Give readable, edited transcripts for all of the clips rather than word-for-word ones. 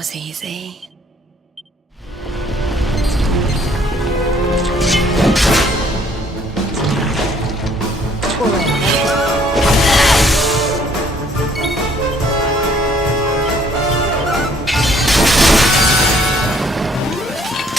was easy.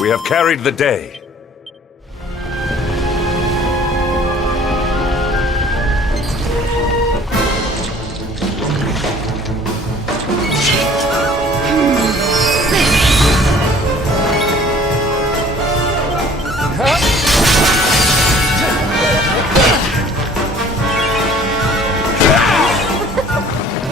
We have carried the day.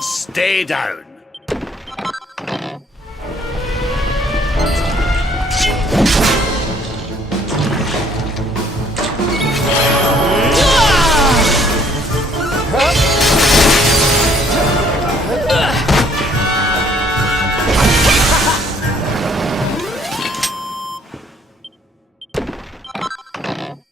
Stay down.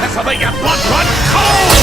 This'll make your blood run cold!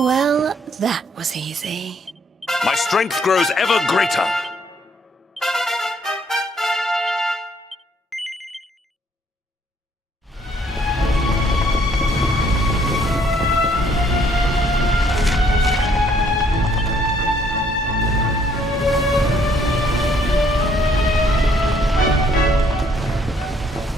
Well, that was easy. My strength grows ever greater.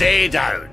Stay down.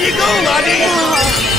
you go, laddie!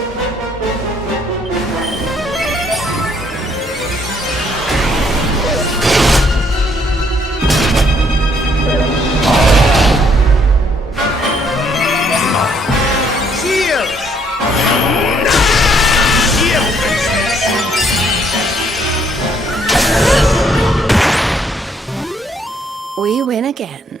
We win again.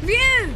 Ryu!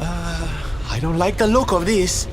I don't like the look of this.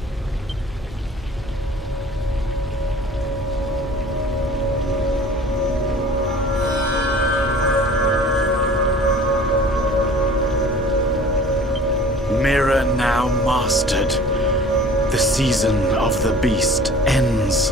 Mirror now mastered. The season of the beast ends.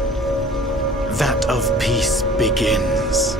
That of peace begins.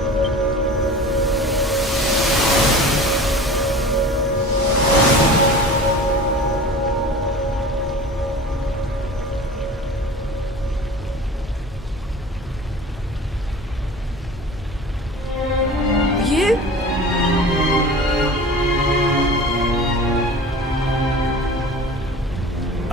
Ryu?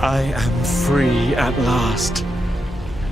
I am free at last.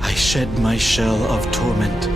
I shed my shell of torment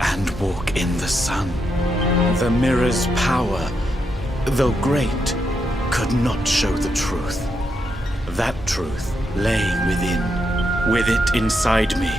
and walk in the sun. The mirror's power, though great, could not show the truth. That truth lay within, with it inside me.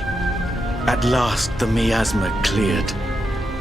At last the miasma cleared.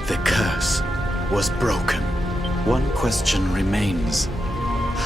The curse was broken. One question remains.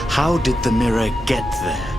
How did the mirror get there?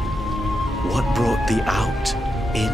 What brought the out in?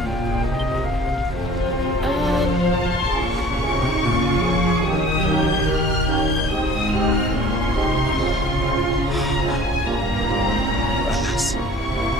Alas,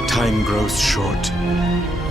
time grows short.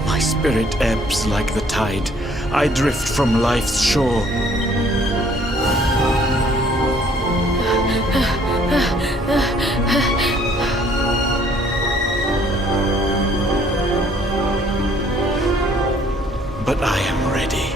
My spirit ebbs like the tide. I drift from life's shore. But I am ready.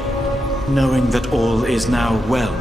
Knowing that all is now well,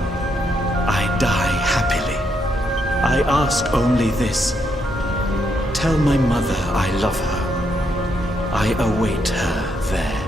I die happily. I ask only this. Tell my mother I love her. I await her there.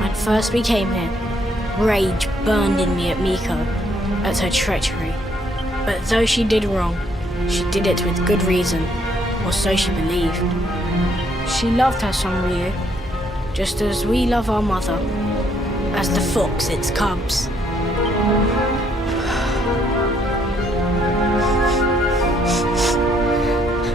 When first we came here, rage burned in me at Miko, at her treachery. But though she did wrong, she did it with good reason, or so she believed. She loved her son Ryu, just as we love our mother, as the fox its cubs.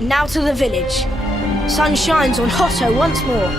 Now to the village. Sun shines on Hotto once more.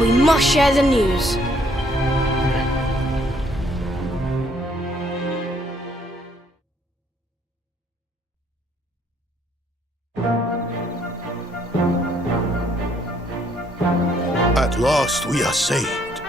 We must share the news. At last we are saved.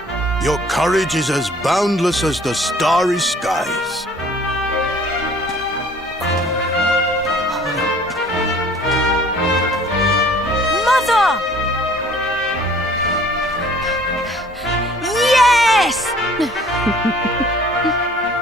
Your courage is as boundless as the starry skies. Mother! Yes!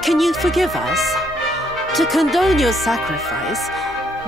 Can you forgive us? To condone your sacrifice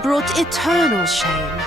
brought eternal shame.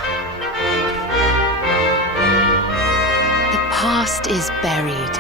The past is buried.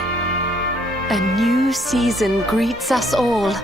A new season greets us all.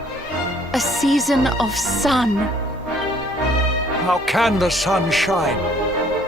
A season of sun. How can the sun shine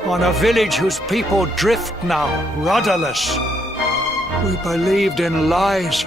on a village whose people drift now, rudderless? We believed in lies,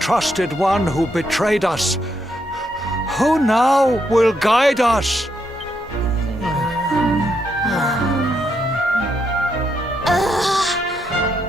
trusted one who betrayed us. Who now will guide us?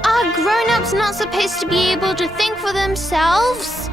Are grown-ups not supposed to be able to think for themselves?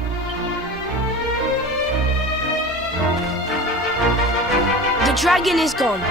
The dragon is gone.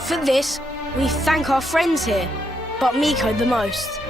For this, we thank our friends here, but Miko the most.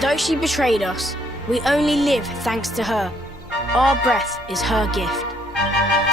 Though she betrayed us, we only live thanks to her. Our breath is her gift.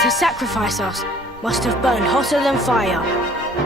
To sacrifice us must have burned hotter than fire.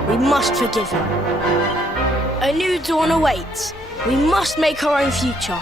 We must forgive her. A new dawn awaits. We must make our own future.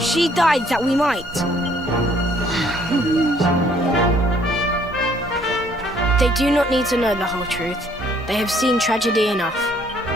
She died that we might. They do not need to know the whole truth. They have seen tragedy enough.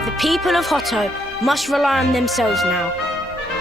The people of Hotto must rely on themselves now.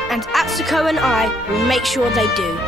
And Atsuko and I will make sure they do.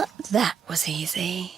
Well, that was easy.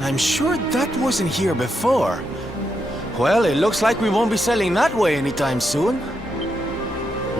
I'm sure that wasn't here before. Well, it looks like we won't be sailing that way anytime soon.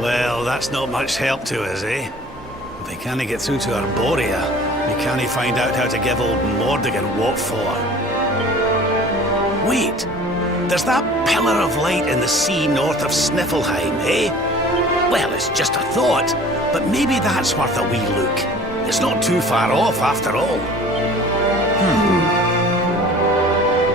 Well, that's not much help to us, eh? If we can't get through to Arboria, we can't find out how to give old Mordigan what for. Wait! There's that pillar of light in the sea north of Sniflheim, eh? Well, it's just a thought, but maybe that's worth a wee look. It's not too far off, after all.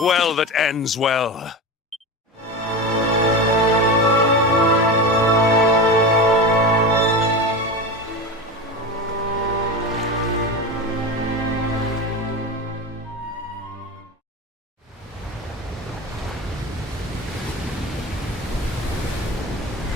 Well that ends well.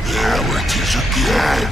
There it is again.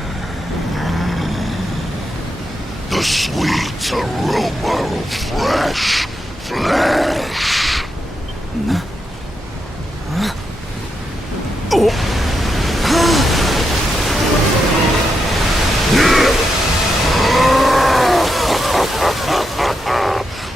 The sweet aroma of fresh flesh.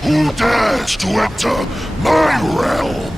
Who dares to enter my realm?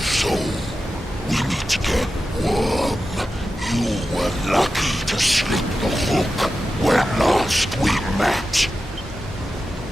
So, we meet again, Worm. You were lucky to slip the hook when last we met.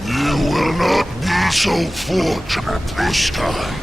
You will not be so fortunate this time.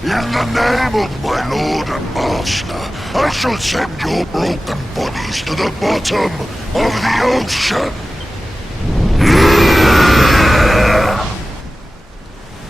In the name of my lord and master, I shall send your broken bodies to the bottom of the ocean.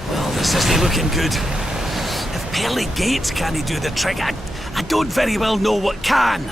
Well, this isn't looking good. If pearly gates can't do the trick, I don't very well know what can.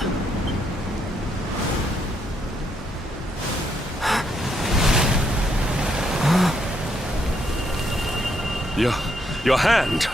Your hand.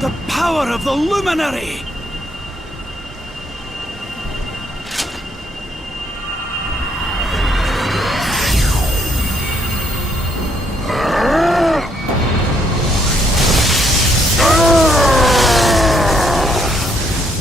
The power of the luminary!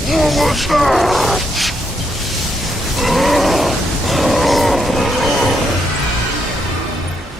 What was that?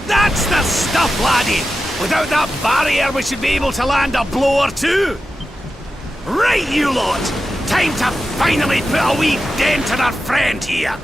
That's the stuff, laddie! Without that barrier, we should be able to land a blow or two! Right, you lot! Time to finally put a wee dent in our friend here!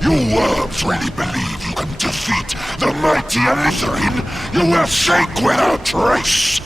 You worms really believe you can defeat the mighty Alizarin? You will sink without trace!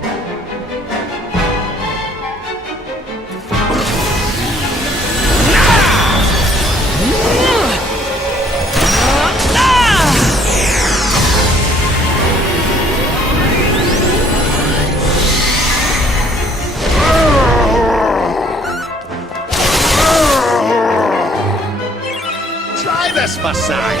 For size.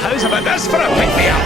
How's about this for a pick-me-up?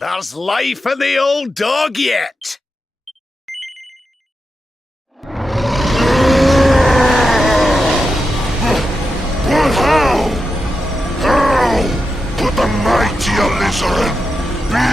There's life in the old dog yet. But how? How could the mighty Alizarin be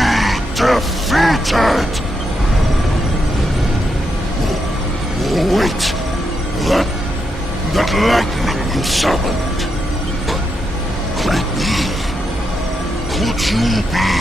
defeated? Wait, that lightning you summoned. Could it be? Could you be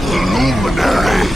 the luminary?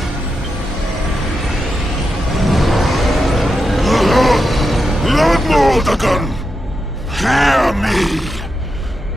Lord Mordegon, hear me!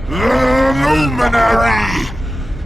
The luminary!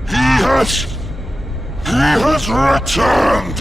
He has returned!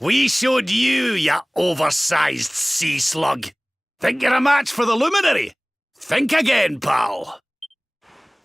We showed you, ya oversized sea slug. Think you're a match for the luminary? Think again, pal.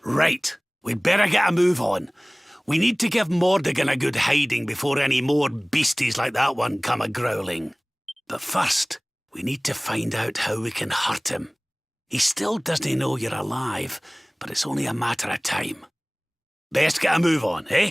Right, we'd better get a move on. We need to give Mordegon a good hiding before any more beasties like that one come a-growling. But first, we need to find out how we can hurt him. He still doesn't know you're alive, but it's only a matter of time. Best get a move on, eh?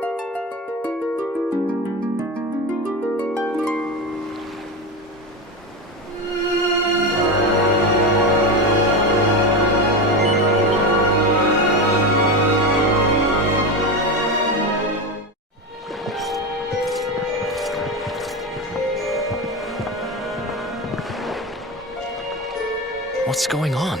What's going on?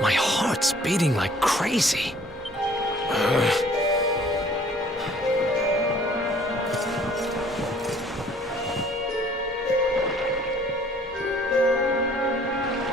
My heart's beating like crazy.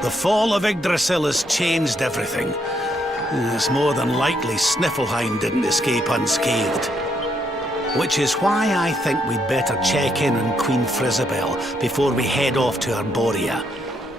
The fall of Yggdrasil has changed everything. It's more than likely Sniflheim didn't escape unscathed. Which is why I think we'd better check in on Queen Frizabel before we head off to Arboria.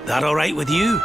That all right with you?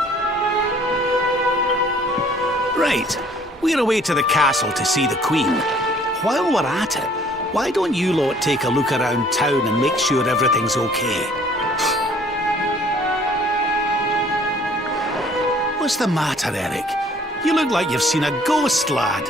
Right, we're away to the castle to see the Queen. While we're at it, why don't you lot take a look around town and make sure everything's okay? What's the matter, Eric? You look like you've seen a ghost, lad.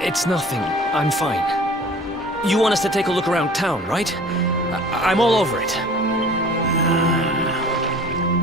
It's nothing. I'm fine. You want us to take a look around town, right? I'm all over it.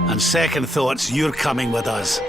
On second thoughts, you're coming with us.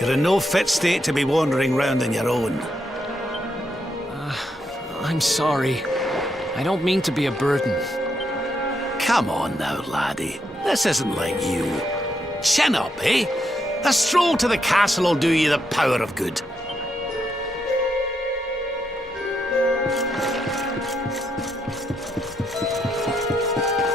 You're in no fit state to be wandering round on your own. I'm sorry. I don't mean to be a burden. Come on now, laddie. This isn't like you. Chin up, eh? A stroll to the castle will do you the power of good.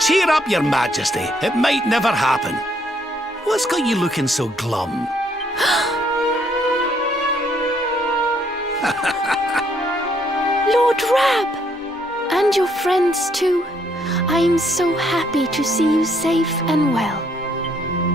Cheer up, Your Majesty. It might never happen. What's got you looking so glum? Lord Rab! And your friends too. I am so happy to see you safe and well.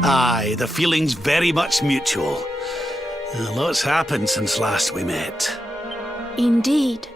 Aye, the feeling's very much mutual. A lot's happened since last we met. Indeed.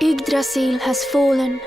Yggdrasil has fallen.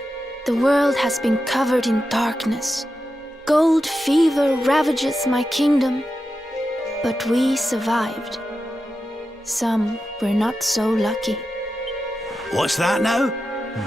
The world has been covered in darkness. Gold fever ravages my kingdom. But we survived. Some were not so lucky. What's that now?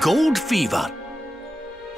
Gold fever?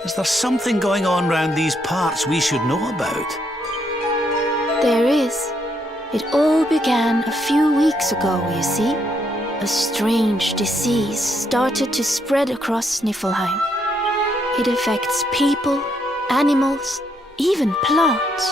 Is there something going on round these parts we should know about? There is. It all began a few weeks ago, you see. A strange disease started to spread across Sniflheim. It affects people, animals, even plants.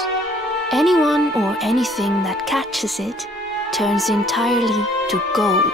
Anyone or anything that catches it turns entirely to gold.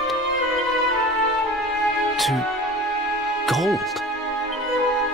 To gold?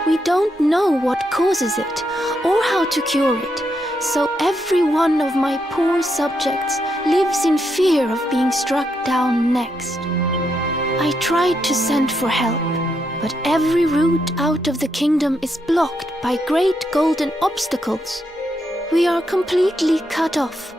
We don't know what causes it or how to cure it, so every one of my poor subjects lives in fear of being struck down next. I tried to send for help, but every route out of the kingdom is blocked by great golden obstacles. We are completely cut off.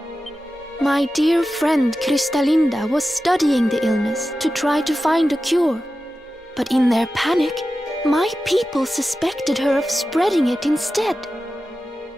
My dear friend Krystalinda was studying the illness to try to find a cure. But in their panic, my people suspected her of spreading it instead.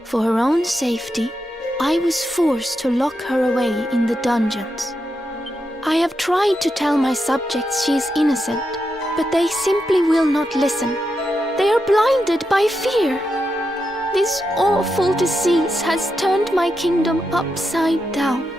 For her own safety, I was forced to lock her away in the dungeons. I have tried to tell my subjects she is innocent, but they simply will not listen. They are blinded by fear. This awful disease has turned my kingdom upside down.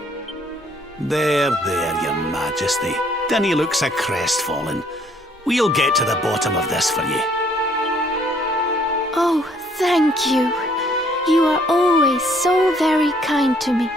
There, Your Majesty. Dinny look so crestfallen. We'll get to the bottom of this for you. Oh, thank you. You are always so very kind to me.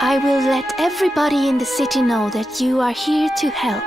I will let everybody in the city know that you are here to help,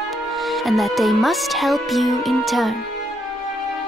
and that they must help you in turn.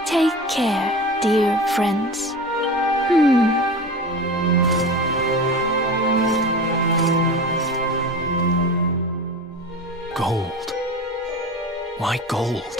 Take care, dear friends. Gold. My gold.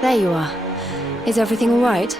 There you are. Is everything all right?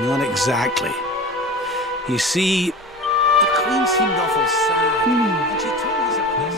Not exactly. You see, the Queen seemed awful sad, and she told us about this.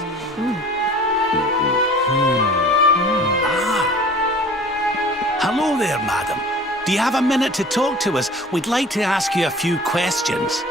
Hello there, madam. Do you have a minute to talk to us? We'd like to ask you a few questions.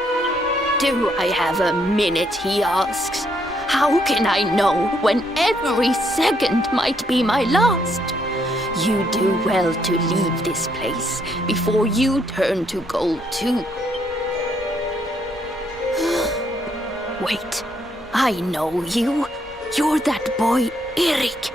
Do I have a minute, he asks. How can I know when every second might be my last? You do well to leave this place before you turn to gold too. Wait, I know you. You're that boy, Erik.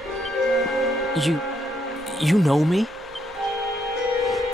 You know me?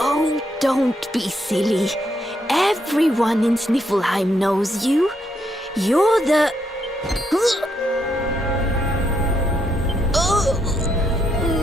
Oh, don't be silly. Everyone in Sniflheim knows you. You're the... Oh,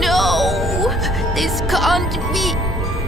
no! This can't be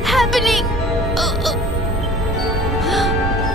happening!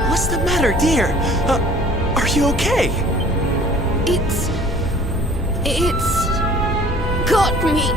What's the matter, dear? Are you okay? It's got me.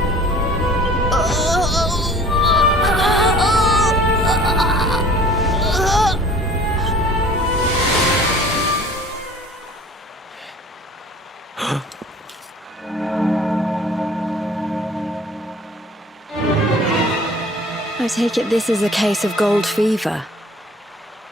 take it this is a case of gold fever.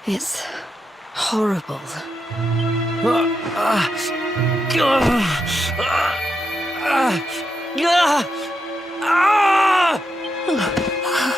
It's horrible.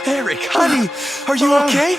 Eric, honey, are you okay?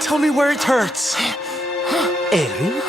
Tell me where it hurts. Eric?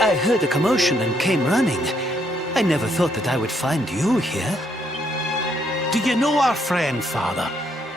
I heard a commotion and came running. I never thought that I would find you here. Do you know our friend, Father?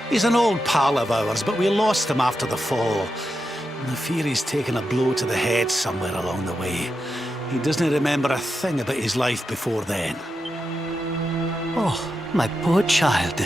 He's an old pal of ours, but we lost him after the fall. And I fear he's taken a blow to the head somewhere along the way. He doesn't remember a thing about his life before then. Oh, my poor child.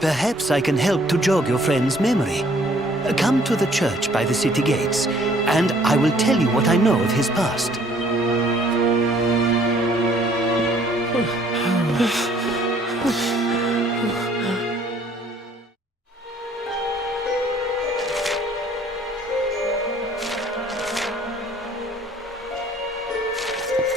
Perhaps I can help to jog your friend's memory. Come to the church by the city gates, and I will tell you what I know of his past.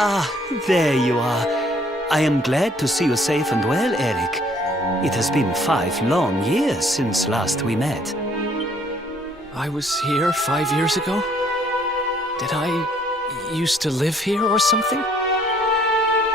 Ah, there you are. I am glad to see you safe and well, Eric. It has been 5 long years since last we met. I was here 5 years ago? Did I used to live here or something?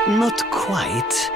Not quite.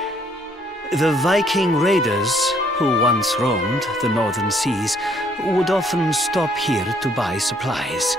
The Viking raiders, who once roamed the northern seas, would often stop here to buy supplies,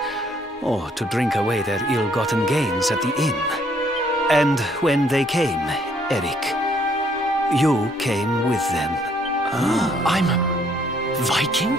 or to drink away their ill-gotten gains at the inn. And when they came, Eric, you came with them. I'm a Viking?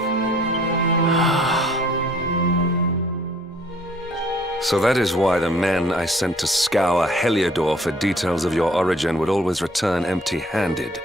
So that is why the men I sent to scour Heliodor for details of your origin would always return empty-handed.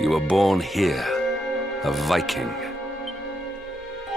You were born here, a Viking.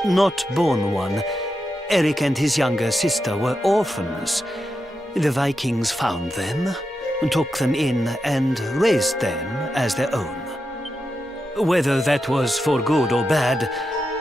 Not born one. Eric and his younger sister were orphans. The Vikings found them, took them in, and raised them as their own. Whether that was for good or bad,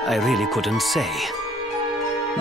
I really couldn't say.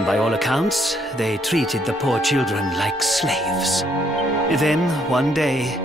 By all accounts, they treated the poor children like slaves. Then, one day,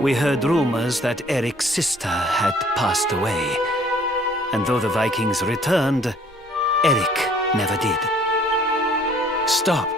we heard rumors that Eric's sister had passed away. And though the Vikings returned, Eric never did. Stop.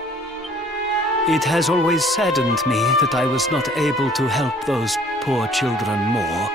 It has always saddened me that I was not able to help those poor children more.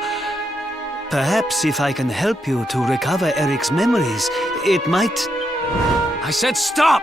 Perhaps if I can help you to recover Eric's memories, it might... I said stop!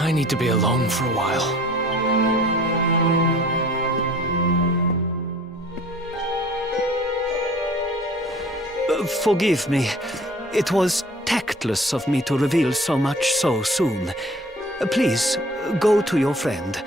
I need to be alone for a while. Forgive me. It was tactless of me to reveal so much so soon. Please, go to your friend.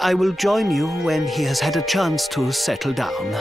I will join you when he has had a chance to settle down.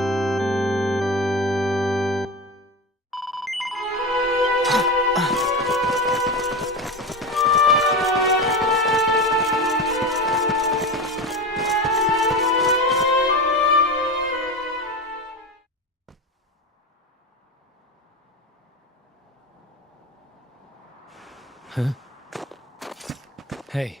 Hey,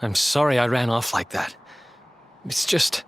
I'm sorry I ran off like that. It's just...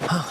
Huh.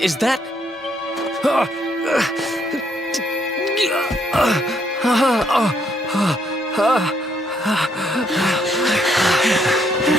Is that...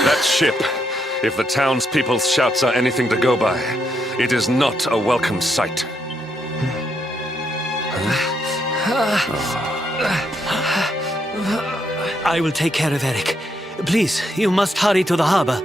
That ship, if the townspeople's shouts are anything to go by, it is not a welcome sight. I will take care of Eric. Please, you must hurry to the harbor.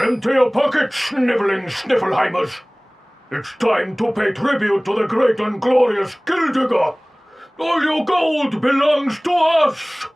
Empty your pockets, sniveling Sniflheimers. It's time to pay tribute to the great and glorious Gyldygga. All your gold belongs to us.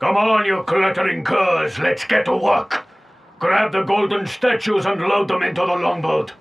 Come on, you clattering curs, let's get to work. Grab the golden statues and load them into the longboat.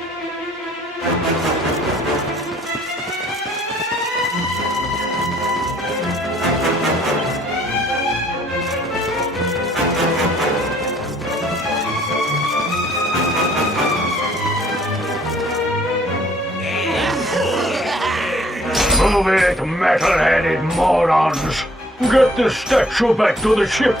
Move it, metal-headed morons! Get the statue back to the ship!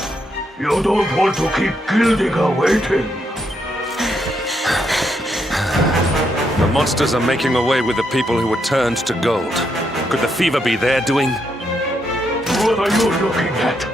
You don't want to keep Gyldygga waiting! The monsters are making away with the people who were turned to gold. Could the fever be their doing? What are you looking at?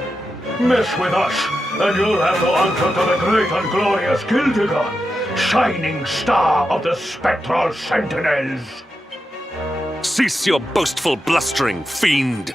Mess with us, and you'll have to answer to the great and glorious Gyldygga, shining star of the spectral sentinels! Cease your boastful blustering, fiend!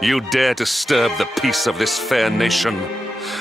You dare disturb the peace of this fair nation?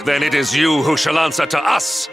Then it is you who shall answer to us!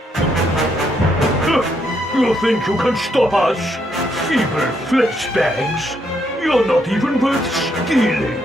You think you can stop us? Feeble flesh bags! You're not even worth stealing!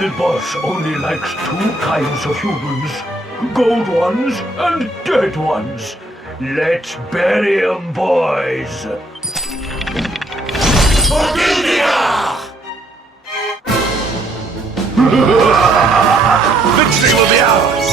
The boss only likes two kinds of humans. Gold ones and dead ones. Let's bury 'em, boys! Victory will be ours!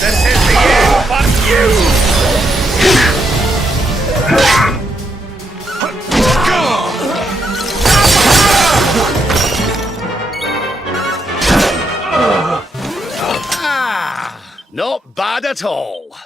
This is the end for you! Not bad at all.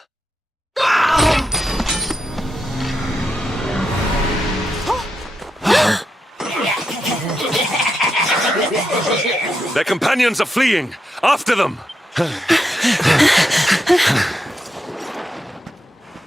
Their companions are fleeing! After them!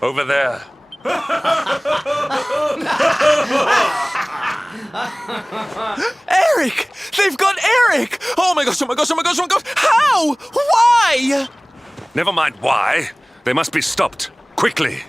Over there. Eric! They've got Eric! Oh my gosh, oh my gosh, oh my gosh, oh my gosh! How? Why? Never mind why. They must be stopped. Quickly.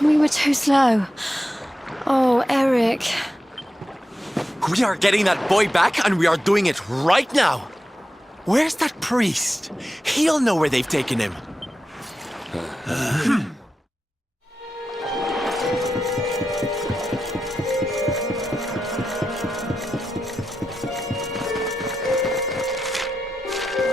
We were too slow. Oh, Eric. We are getting that boy back, and we are doing it right now. Where's that priest? He'll know where they've taken him.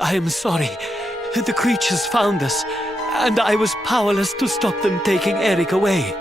I am sorry. The creatures found us, and I was powerless to stop them taking Eric away.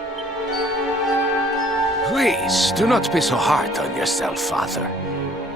Please, do not be so hard on yourself, Father.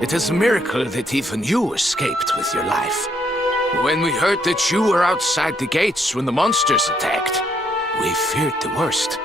It is a miracle that even you escaped with your life. When we heard that you were outside the gates when the monsters attacked, we feared the worst.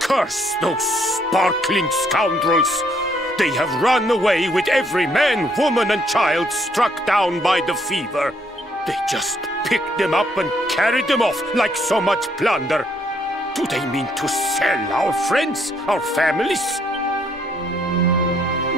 Curse those sparkling scoundrels! They have run away with every man, woman, and child struck down by the fever. They just picked them up and carried them off like so much plunder. Do they mean to sell our friends, our families?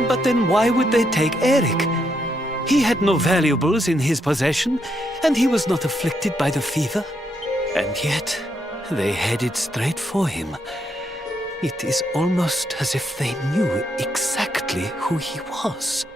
But then why would they take Eric? He had no valuables in his possession, and he was not afflicted by the fever. And yet, they headed straight for him. It is almost as if they knew exactly who he was.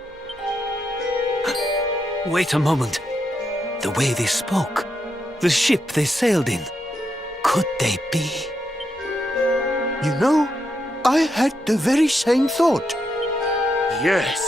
Wait a moment. The way they spoke, the ship they sailed in, could they be? You know, I had the very same thought. Yes.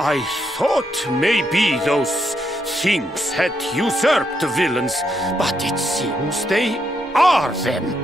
I thought maybe those things had usurped the villains, but it seems they are them.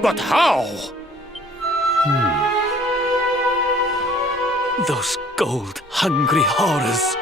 But how? Those gold-hungry horrors.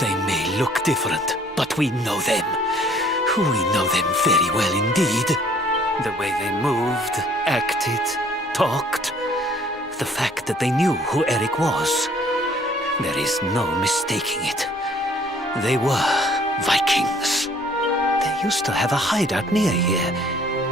They may look different, but we know them. We know them very well indeed. The way they moved, acted, talked. The fact that they knew who Eric was. There is no mistaking it. They were Vikings. They used to have a hideout near here,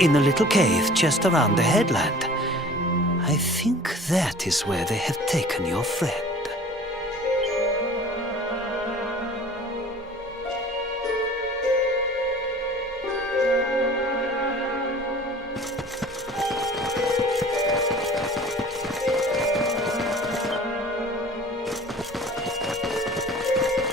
in a little cave just around the headland. I think that is where they have taken your friend.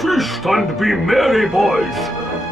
Feast and be merry, boys.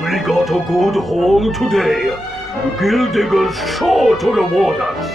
We got a good haul today. Gyldygga's sure to reward us.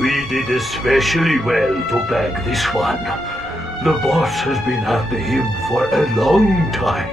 We did especially well to bag this one. The boss has been after him for a long time.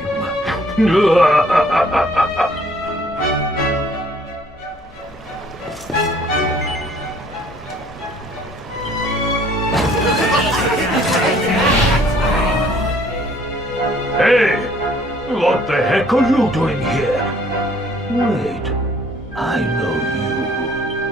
Hey! What the heck are you doing here? Wait, I know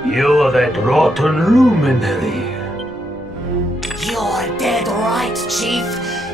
you. You're that rotten luminary. You're dead right, Chief.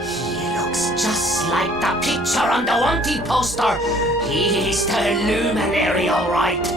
He looks just like the picture on the wanted poster. He's the luminary, all right.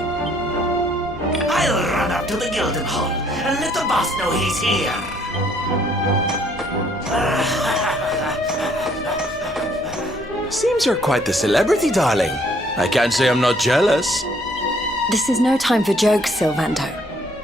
I'll run up to the Gilden Hall and let the boss know he's here. Seems you're quite the celebrity, darling. I can't say I'm not jealous. This is no time for jokes, Sylvando.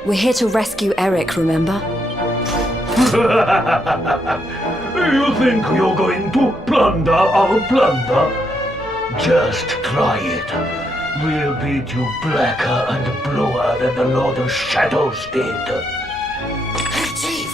We're here to rescue Eric, remember? You think you're going to plunder our plunder? Just try it. We'll beat you blacker and bluer than the Lord of Shadows did. Hey, Chief!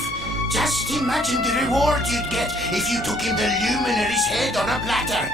Just in imagine the reward you'd get if you took him the luminary's head on a platter.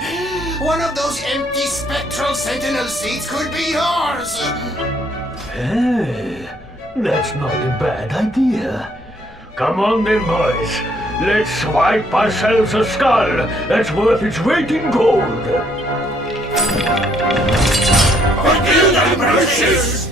One of those empty spectral sentinel seats could be yours. Hey, that's not a bad idea. Come on then, boys. Let's swipe ourselves a skull that's worth its weight in gold. Forgive the mercies!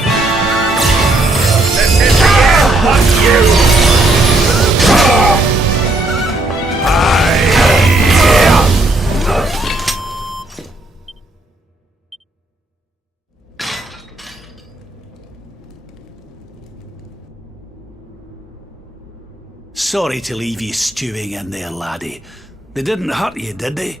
Sorry to leave you stewing in there, laddie. They didn't hurt you, did they?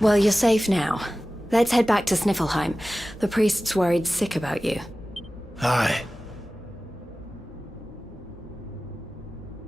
Well, you're safe now. Let's head back to Sniflheim. The priest's worried sick about you. Aye.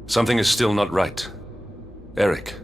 Something is still not right. Eric,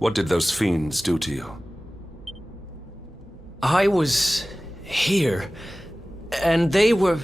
what did those fiends do to you? I was here, and they were...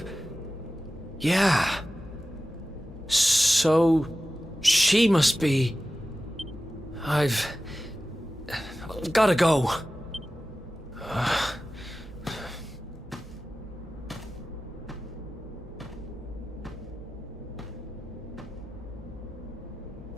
Yeah. So... she must be... I've... gotta go.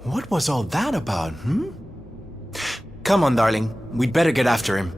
What was all that about, Come on, darling. We'd better get after him.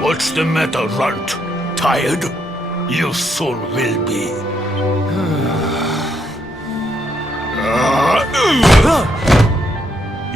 What's the matter, Runt? Tired? You soon will be.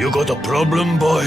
You got a problem, boy?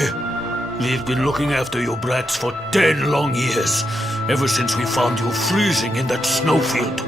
We've been looking after you brats for 10 long years, ever since we found you freezing in that snowfield.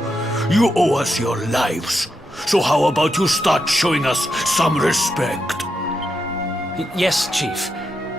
You owe us your lives. So how about you start showing us some respect? Yes, Chief.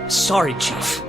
Sorry, Chief.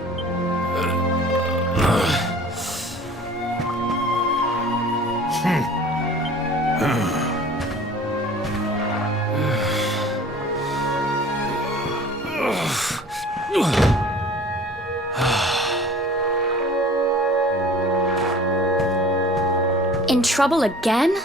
In trouble again?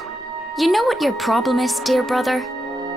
You know what your problem is, dear brother?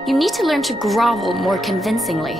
You need to learn to grovel more convincingly.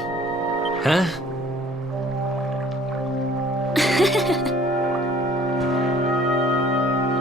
Huh?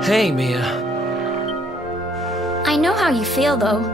Hey, Mia. I know how you feel, though.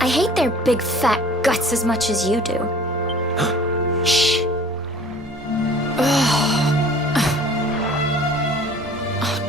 I hate their big fat guts as much as you do. Shh.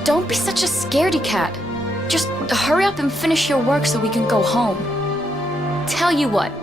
Don't be such a scaredy cat. Just hurry up and finish your work so we can go home. Tell you what,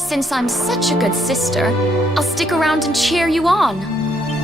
since I'm such a good sister, I'll stick around and cheer you on.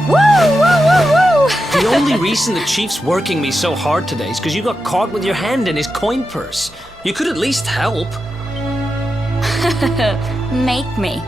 Woo! Woo! Woo! Woo! The only reason the chief's working me so hard today is because you got caught with your hand in his coin purse. You could at least help. Make me.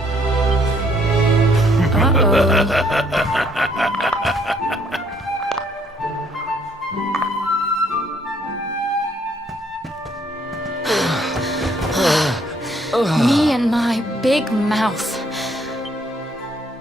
Me and my big mouth.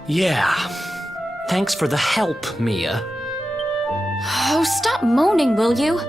Yeah. Thanks for the help, Mia. Oh, stop moaning, will you?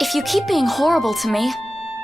If you keep being horrible to me,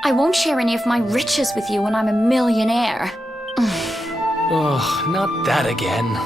I won't share any of my riches with you when I'm a millionaire. Oh, not that again.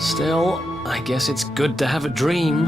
Still, I guess it's good to have a dream.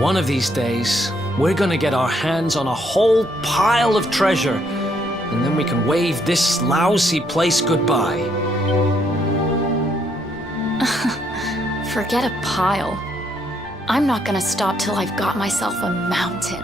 One of these days, we're gonna get our hands on a whole pile of treasure, and then we can wave this lousy place goodbye. Forget a pile. I'm not gonna stop till I've got myself a mountain.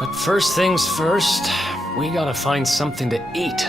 But first things first, we gotta find something to eat.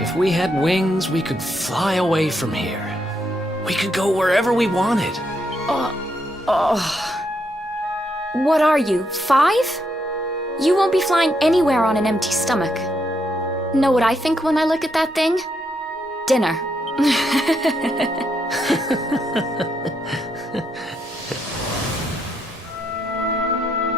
If we had wings, we could fly away from here. We could go wherever we wanted. What are you, 5? You won't be flying anywhere on an empty stomach. Know what I think when I look at that thing? Dinner.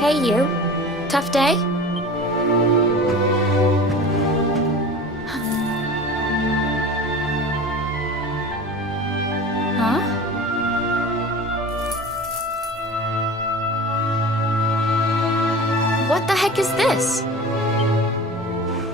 Hey, you. Tough day? Huh? What the heck is this?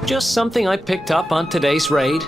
Just something I picked up on today's raid.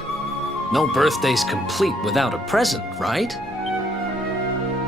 No birthday's complete without a present, right?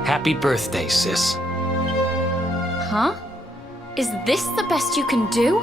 Happy birthday, sis. Huh? Is this the best you can do?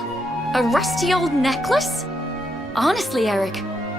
A rusty old necklace? Honestly, Eric,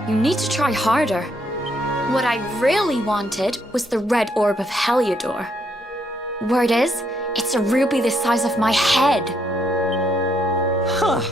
you need to try harder. What I really wanted was the red orb of Heliodor. Word is, it's a ruby the size of my head. Huh.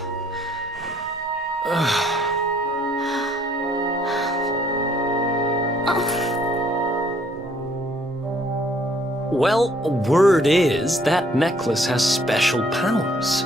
Well, word is that necklace has special powers.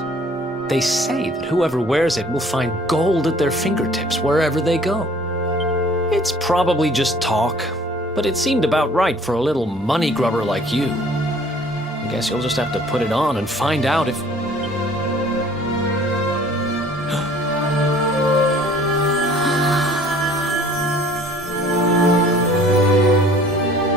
They say that whoever wears it will find gold at their fingertips wherever they go. It's probably just talk, but it seemed about right for a little money grubber like you. I guess you'll just have to put it on and find out if...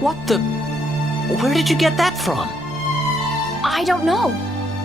What the... Where did you get that from? I don't know.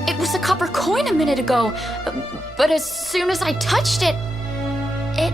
It was a copper coin a minute ago, but as soon as I touched it, it...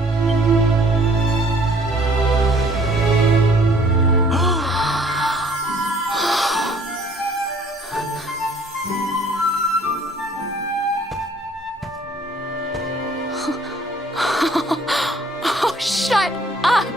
Oh, shut up!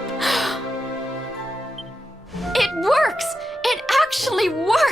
It works! It actually works!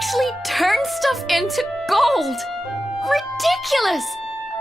actually turn stuff into gold! Ridiculous!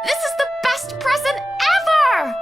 This is the best present ever!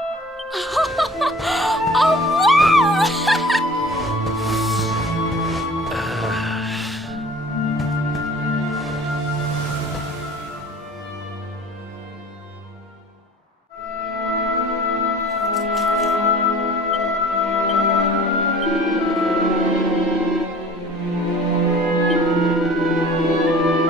Oh, wow!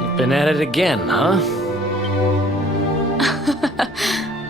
You've been at it again, huh?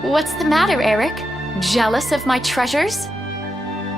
What's the matter, Eric? Jealous of my treasures?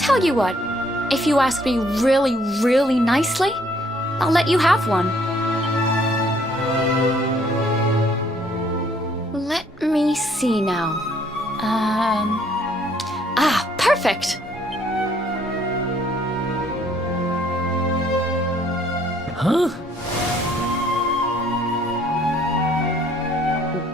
Tell you what, if you ask me really, really nicely, I'll let you have one. Let me see now. Perfect! Huh?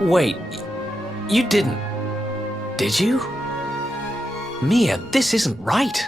Wait, you didn't, did you? Mia, this isn't right.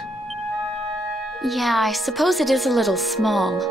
Yeah, I suppose it is a little small.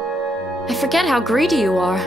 I forget how greedy you are.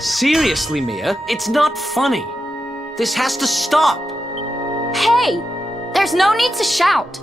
Seriously, Mia, it's not funny. This has to stop. Hey! There's no need to shout!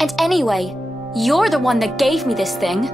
And anyway, you're the one that gave me this thing.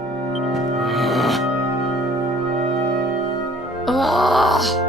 Ugh.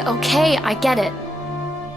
Okay, I get it.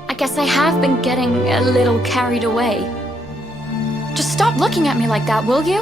I guess I have been getting a little carried away. Just stop looking at me like that, will you?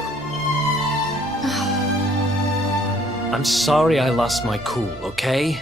I'm sorry I lost my cool, okay?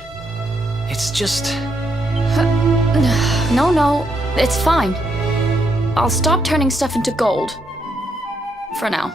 It's just... No, it's fine. I'll stop turning stuff into gold. For now.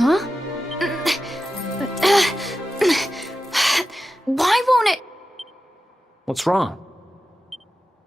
Huh? Why won't it... What's wrong?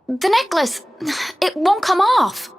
The necklace, it won't come off.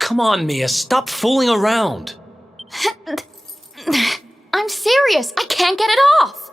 Come on, Mia, stop fooling around. I'm serious, I can't get it off.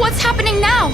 What's happening now?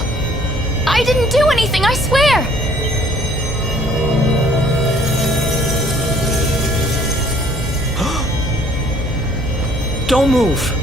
I didn't do anything, I swear. Don't move.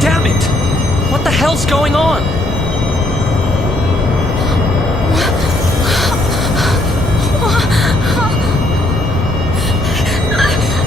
Damn it! What the hell's going on?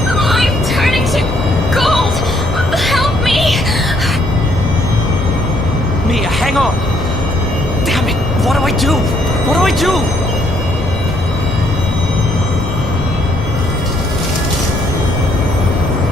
I'm turning to gold! Help me! Mia, hang on! Damn it! What do I do? What do I do?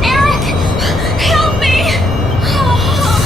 Eric! Help me! Oh,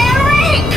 Eric!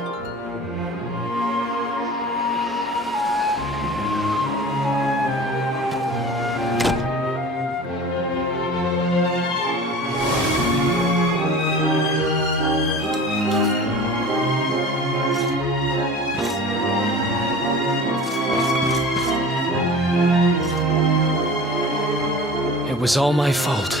was all my fault.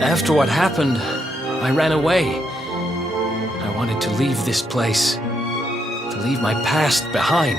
After what happened, I ran away. I wanted to leave this place, to leave my past behind.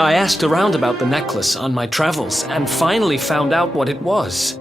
I asked around about the necklace on my travels and finally found out what it was.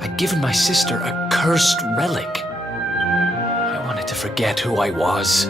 I'd given my sister a cursed relic. I wanted to forget who I was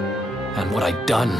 and what I'd done.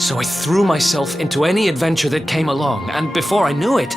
So I threw myself into any adventure that came along, and before I knew it,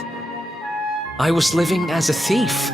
I was living as a thief.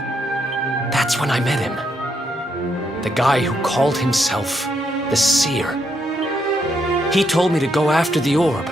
That's when I met him. The guy who called himself the Seer. He told me to go after the orb,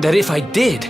that if I did,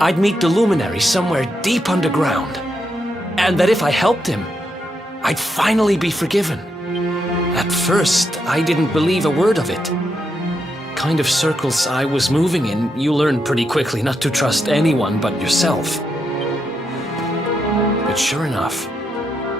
I'd meet the luminary somewhere deep underground, and that if I helped him, I'd finally be forgiven. At first, I didn't believe a word of it. Kind of circles I was moving in, you learn pretty quickly not to trust anyone but yourself. But sure enough,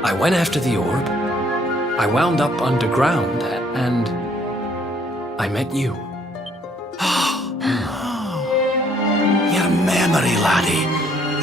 I went after the orb, I wound up underground, and I met you. Your memory, laddie.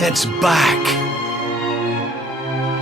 It's back.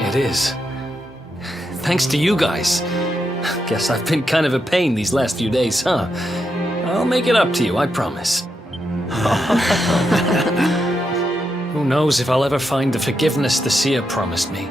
It is. Thanks to you guys. Guess I've been kind of a pain these last few days, huh? I'll make it up to you, I promise. Who knows if I'll ever find the forgiveness the Seer promised me.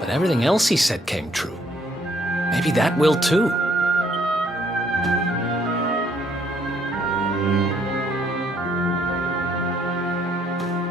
But everything else he said came true. Maybe that will too.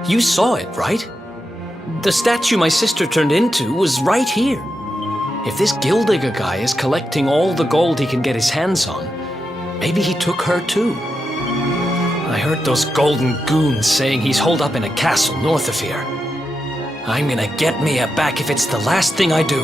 You saw it, right? The statue my sister turned into was right here. If this Gyldygga guy is collecting all the gold he can get his hands on, maybe he took her too. I heard those golden goons saying he's holed up in a castle north of here. I'm gonna get Mia back if it's the last thing I do.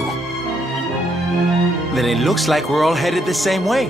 Then it looks like we're all headed the same way.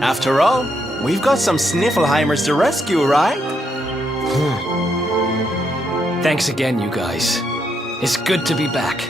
After all, we've got some Sniflheimers to rescue, right? Thanks again, you guys. It's good to be back.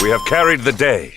We have carried the day.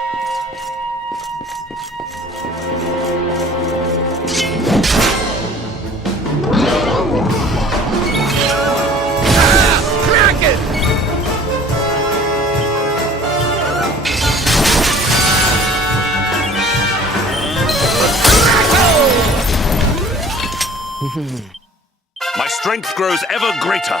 My strength grows ever greater.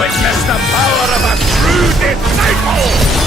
Witness the power of a true disciple!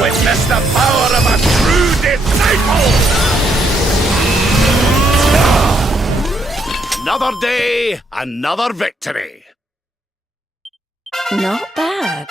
Witness the power of a true disciple! Another day, another victory. Not bad.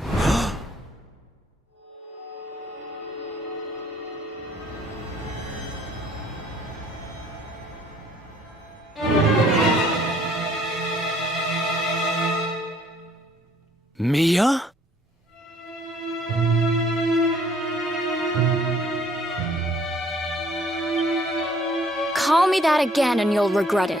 me that again and you'll regret it.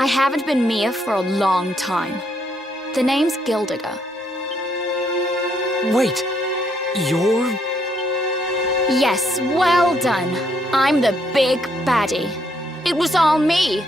I haven't been Mia for a long time. The name's Gyldygga. Wait, you're... Yes, well done. I'm the big baddie. It was all me.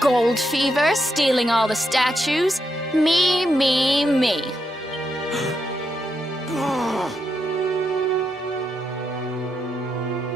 Gold fever, stealing all the statues. Me.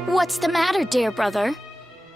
What's the matter, dear brother?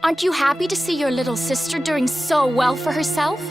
Aren't you happy to see your little sister doing so well for herself?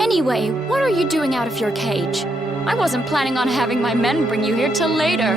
Anyway, what are you doing out of your cage? I wasn't planning on having my men bring you here till later.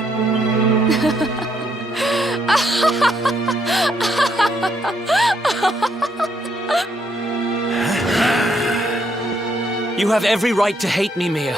You have every right to hate me, Mia.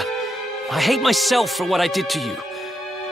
I hate myself for what I did to you.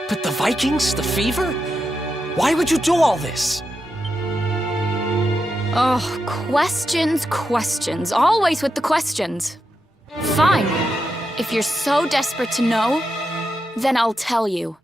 But the Vikings, the fever? Why would you do all this? Oh, questions. Always with the questions. Fine. If you're so desperate to know, then I'll tell you.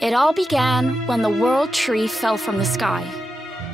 It all began when the World Tree fell from the sky,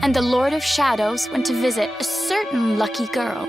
and the Lord of Shadows went to visit a certain lucky girl.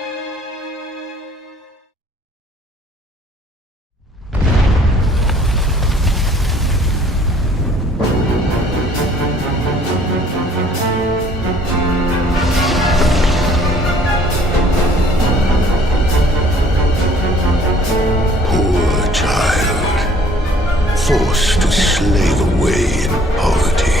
Forced to slave away in poverty,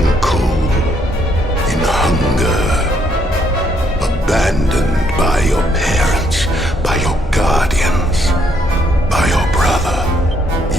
in cold, in hunger, abandoned by your parents, by your guardians, by your brother.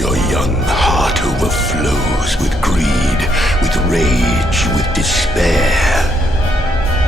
Your young heart overflows with greed, with rage, with despair.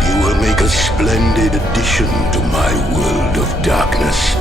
You will make a splendid addition to my world of darkness.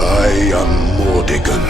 I am Mordegon,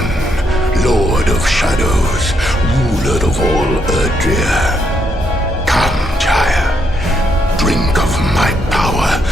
Lord of Shadows, ruler of all Erdrea. Come, child, drink of my power,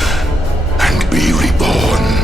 and be reborn.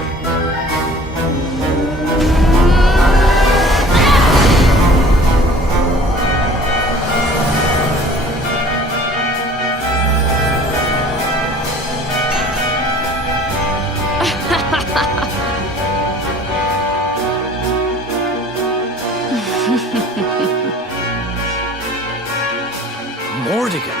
Mordegon,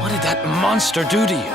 what did that monster do to you?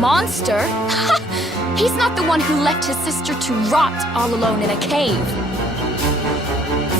Monster? He's not the one who left his sister to rot all alone in a cave.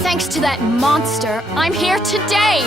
Thanks to that monster, I'm here today.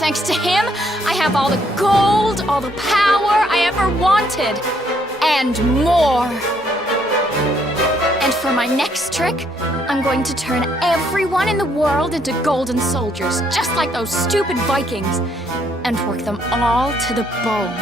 Thanks to him, I have all the gold, all the power I ever wanted, and more. And for my next trick, I'm going to turn everyone in the world into golden soldiers, just like those stupid Vikings, and work them all to the bone.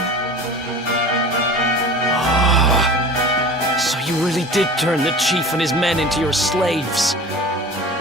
So you really did turn the chief and his men into your slaves.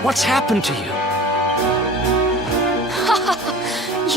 What's happened to you?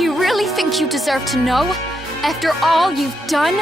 You really think you deserve to know? After all you've done?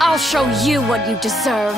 I'll show you what you deserve.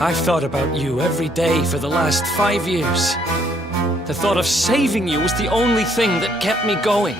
I've thought about you every day for the last 5 years. The thought of saving you was the only thing that kept me going.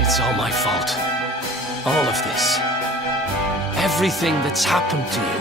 It's all my fault. All of this. Everything that's happened to you.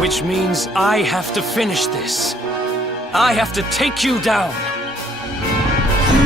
Which means I have to finish this. I have to take you down.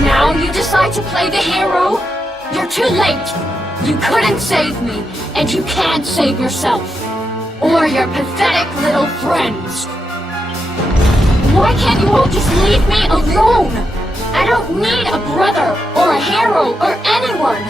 Now you decide to play the hero? You're too late. You couldn't save me, and you can't save yourself. Or your pathetic little friends. Why can't you all just leave me alone? I don't need a brother or a hero or anyone.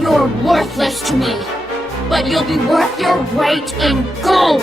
You're worthless to me, but you'll be worth your weight in gold.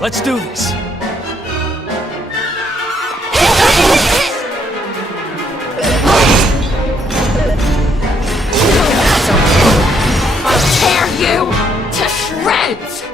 Let's do this. I'll tear you to shreds!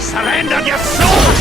Surrender your sword!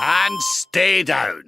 And stay down.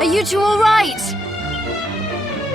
Are you two all right?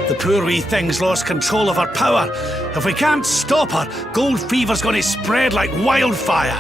The poor wee thing's lost control of her power. If we can't stop her, gold fever's gonna spread like wildfire.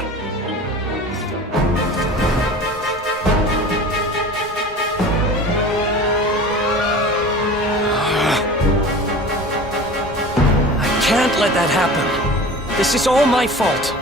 I can't let that happen. This is all my fault.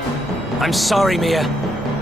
I'm sorry, Mia.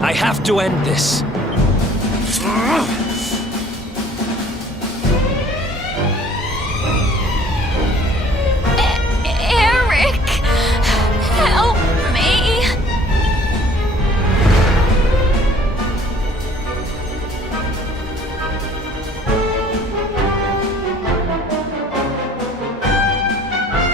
I have to end this. Eric! Help me!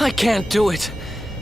I can't do it.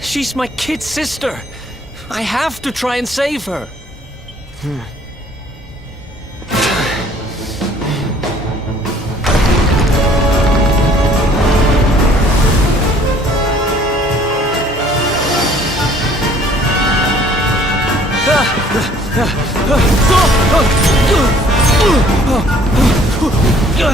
She's my kid sister. I have to try and save her.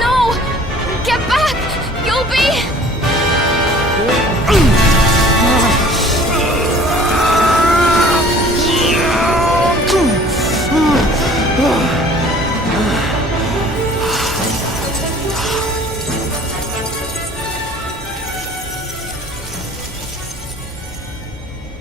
No! Get back! You'll be...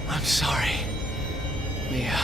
I'm sorry, Mia.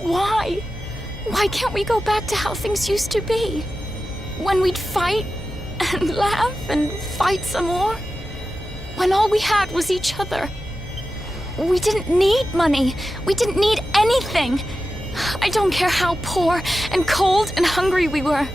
Why? Why can't we go back to how things used to be? When we'd fight and laugh and fight some more? When all we had was each other. We didn't need money. We didn't need anything. I don't care how poor and cold and hungry we were.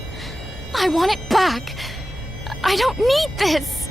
I want it back. I don't need this.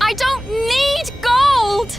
I don't need gold!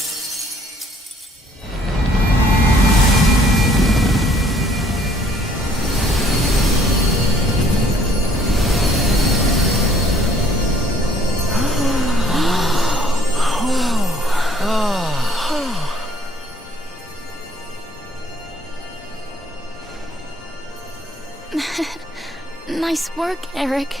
Nice work, Eric.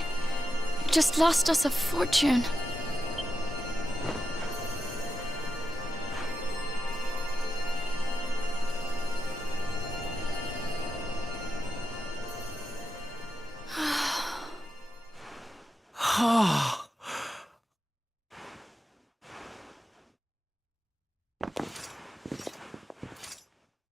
Just lost us a fortune.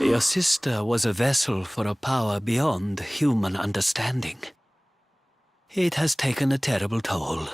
Your sister was a vessel for a power beyond human understanding. It has taken a terrible toll.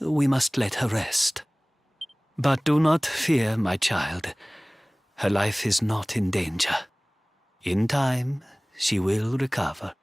We must let her rest. But do not fear, my child. Her life is not in danger. In time, she will recover.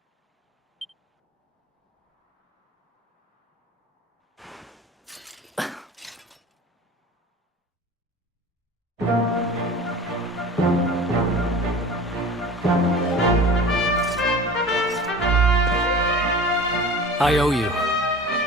I owe you.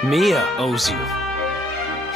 Mia owes you.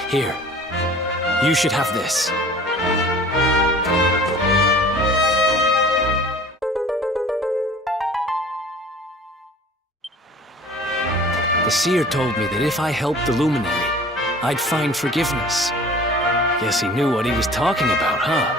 Here. You should have this. The seer told me that if I helped the Luminary, I'd find forgiveness. Guess he knew what he was talking about, huh?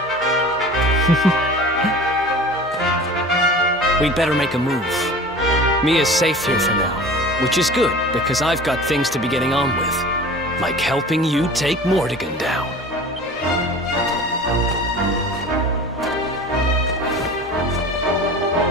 We'd better make a move. Mia's safe here for now, which is good, because I've got things to be getting on with, like helping you take Mordigan down.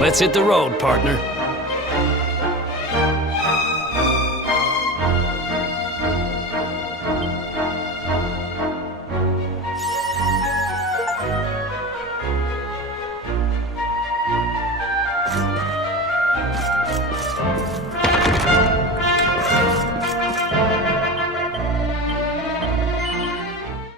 Let's hit the road, partner.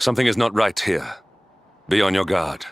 Something is not right here. Be on your guard.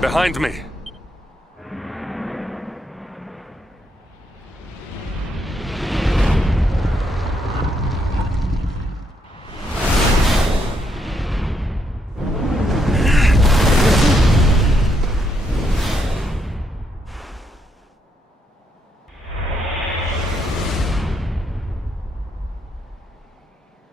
Behind me!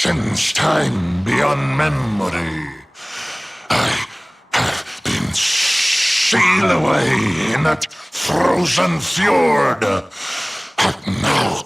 Since time beyond memory, I have been sealed away in that frozen fjord. But now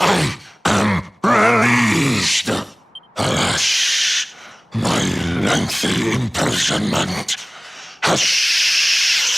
I am released. Alas, my lengthy imprisonment has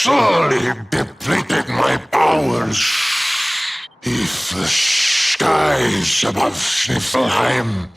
sorely depleted my powers. If the skies above Sniflheim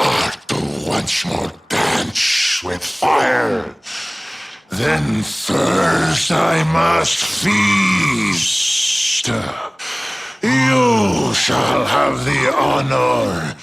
are to once more dance with fire, then first I must feast. You shall have the honor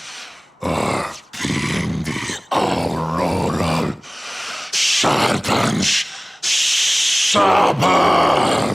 of being the auroral serpent's Sabar.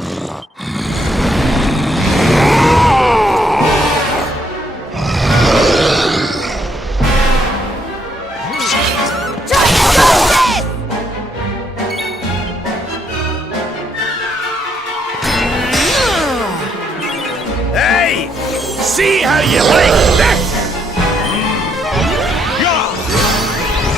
See how you like this!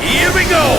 Here we go!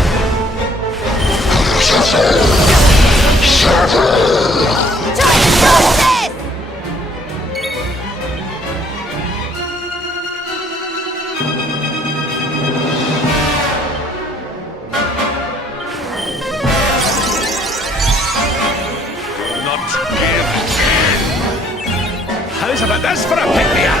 How's about this for a pick-me-up?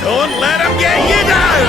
Don't let him get you down!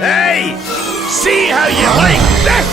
Hey! See how you like this!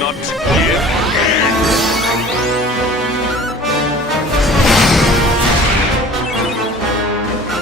Not here again!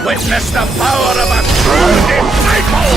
Witness the power of a true disciple!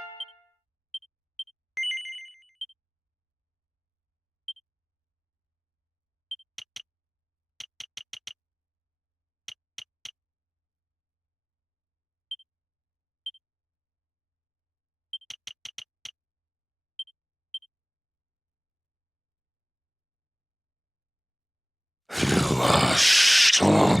You are strong,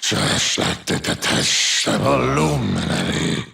just like the detestable luminary.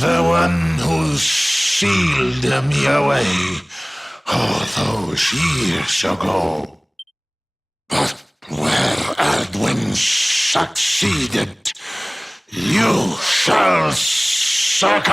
The one who sealed me away all those years ago. But where Aldwin succeeded, you shall succumb.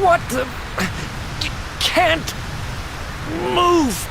What the... Can't move.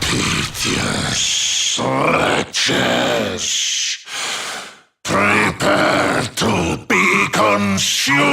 Piteous wretches, prepare to be consumed.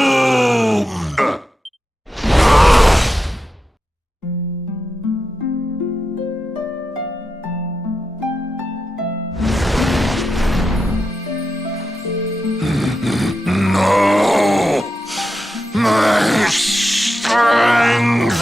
My strength,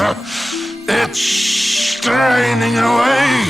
it's straining away.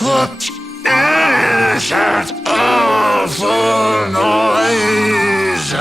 What is that awful noise?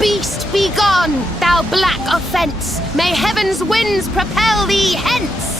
Beast, be gone, thou black offence! May heaven's winds propel thee hence!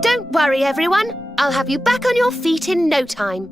Don't worry, everyone. I'll have you back on your feet in no time.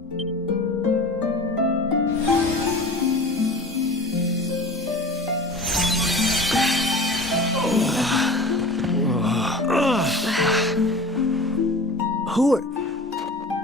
Who are...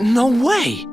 No way!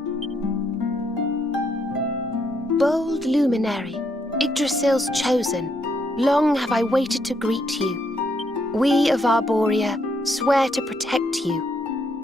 Bold luminary, Yggdrasil's chosen, long have I waited to greet you. We of Arboria swear to protect you.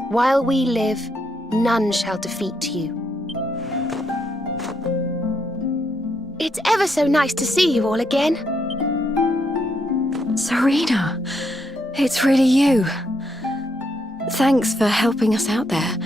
While we live, none shall defeat you. It's ever so nice to see you all again. Serena, it's really you. Thanks for helping us out there.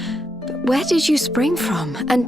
But where did you spring from? And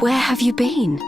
where have you been?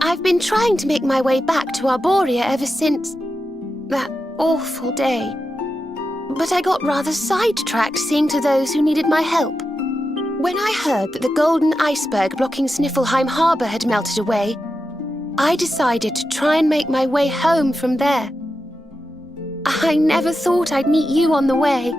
I've been trying to make my way back to Arboria ever since that awful day. But I got rather sidetracked seeing to those who needed my help. When I heard that the golden iceberg blocking Sniflheim harbour had melted away, I decided to try and make my way home from there. I never thought I'd meet you on the way.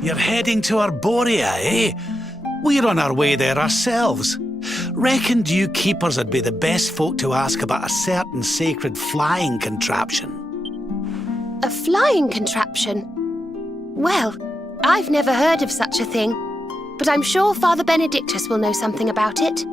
You're heading to Arboria, eh? We're on our way there ourselves. Reckoned you keepers would be the best folk to ask about a certain sacred flying contraption. A flying contraption? Well, I've never heard of such a thing, but I'm sure Father Benedictus will know something about it.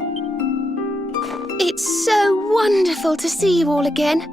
It's so wonderful to see you all again.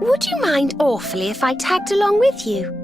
Would you mind awfully if I tagged along with you?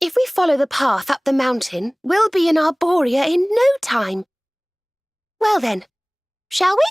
If we follow the path up the mountain, we'll be in Arboria in no time. Well then, shall we?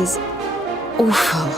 is awful.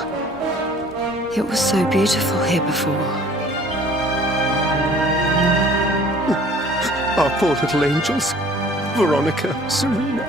It was so beautiful here before. Our poor little angels. Veronica, Serena,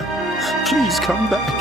please come back.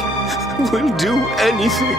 We'll do anything.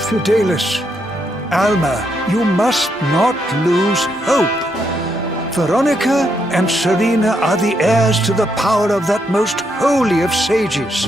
Fidelis, Alma, you must not lose hope. Veronica and Serena are the heirs to the power of that most holy of sages.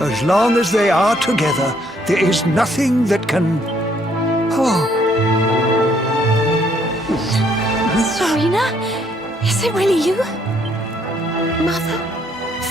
As long as they are together, there is nothing that can... Oh. Serena? Is it really you? Mother,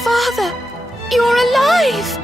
Father, you're alive!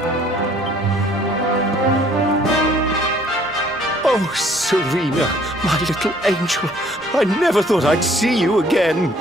Oh, Serena, my little angel. I never thought I'd see you again.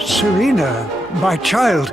Serena, my child,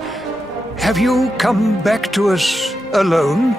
have you come back to us alone?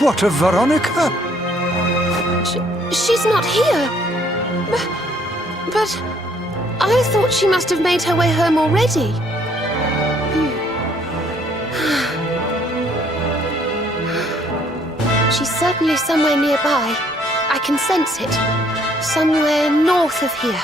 What of Veronica? She's not here. But I thought she must have made her way home already. She's certainly somewhere nearby. I can sense it. Somewhere north of here.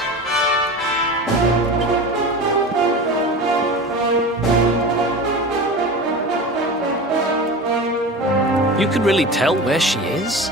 You can really tell where she is?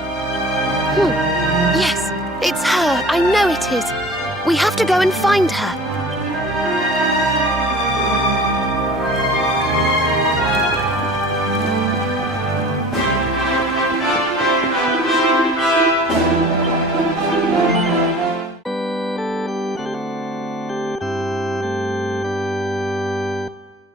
Yes, it's her. I know it is. We have to go and find her.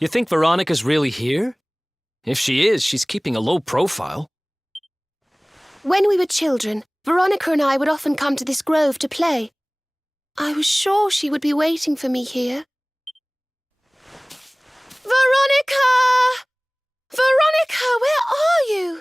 You think Veronica's really here? If she is, she's keeping a low profile. When we were children, Veronica and I would often come to this grove to play. I was sure she would be waiting for me here. Veronica! Veronica, where are you?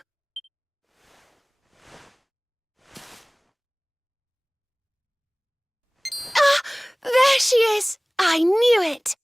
Ah, there she is! I knew it!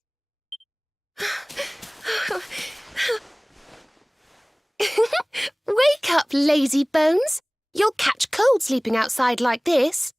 Wake up, lazy bones. You'll catch cold sleeping outside like this.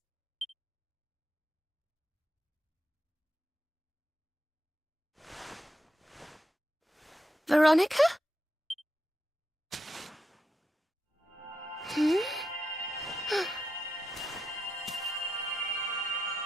Veronica?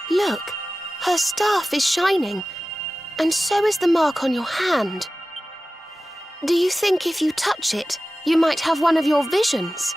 Look, her staff is shining, and so is the mark on your hand. Do you think if you touch it, you might have one of your visions?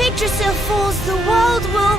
Yggdrasil falls, the world will...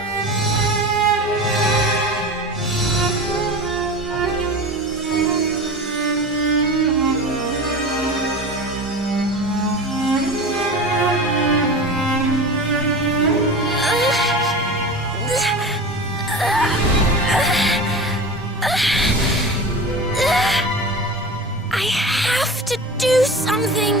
I have to do something.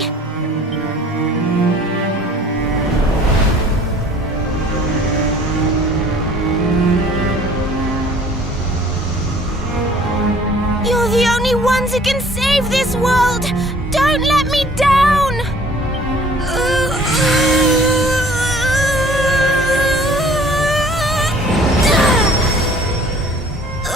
You're the only ones who can save this world. Don't let me down.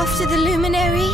after the luminary?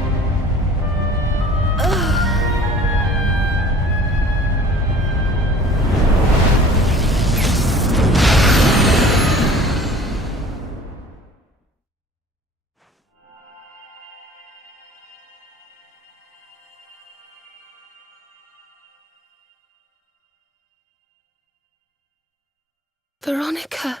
Veronica,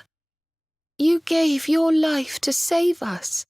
you gave your life to save us.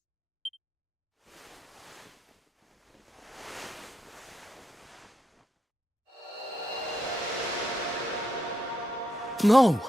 No!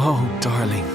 Oh, darling.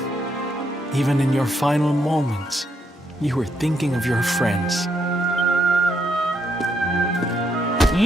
Even in your final moments, you were thinking of your friends.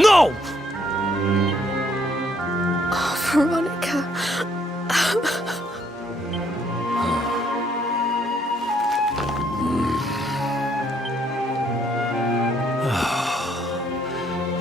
No! Oh, Veronica.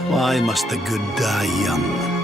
Why must the good die young?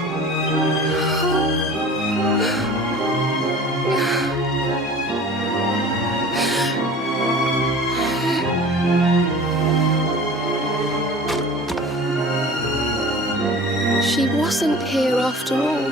She wasn't here after all.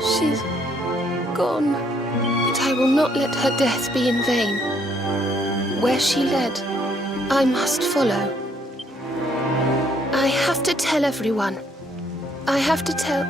She's gone. But I will not let her death be in vain. Where she led, I must follow. I have to tell everyone. I have to tell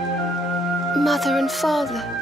Mother and Father.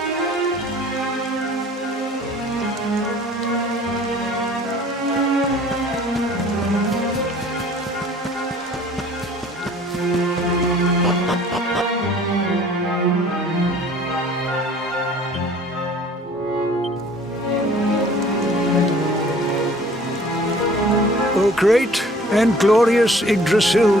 O great and glorious Yggdrasil,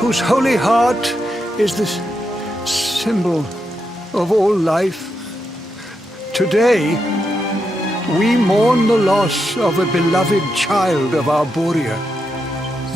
whose holy heart is the symbol of all life, today we mourn the loss of a beloved child of Arboria.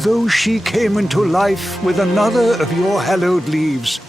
Though she came into life with another of your hallowed leaves,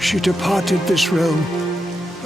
she departed this realm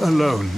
alone.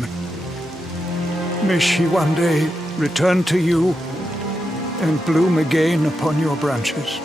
May she one day return to you and bloom again upon your branches.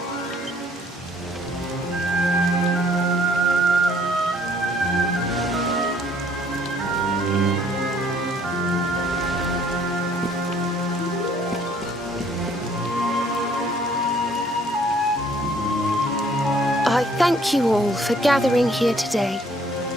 I thank you all for gathering here today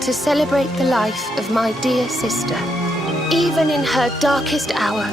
to celebrate the life of my dear sister. Even in her darkest hour,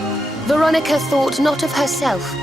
Veronica thought not of herself,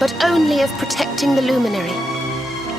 but only of protecting the luminary.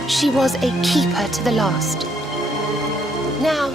She was a keeper to the last. Now,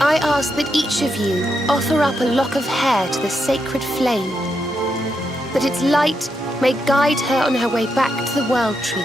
I ask that each of you offer up a lock of hair to the sacred flame, that its light may guide her on her way back to the World Tree.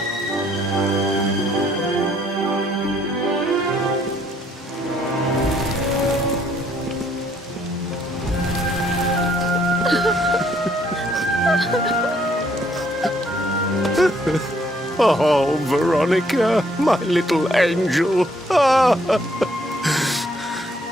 Oh, Veronica, my little angel.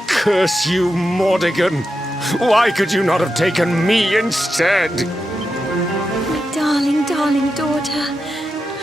Curse you, Mordigan. Why could you not have taken me instead? My darling, darling daughter.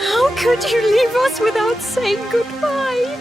How could you leave us without saying goodbye?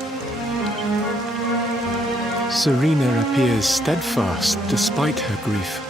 Serena appears steadfast despite her grief.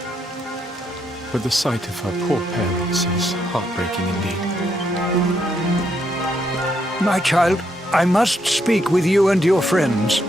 But the sight of her poor parents is heartbreaking indeed. My child, I must speak with you and your friends.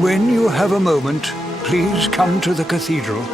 When you have a moment, please come to the cathedral.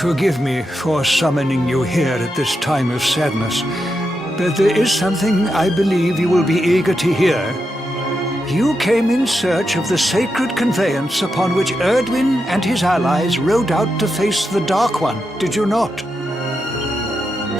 Forgive me for summoning you here at this time of sadness, but there is something I believe you will be eager to hear. You came in search of the sacred conveyance upon which Erdwin and his allies rode out to face the Dark One, did you not?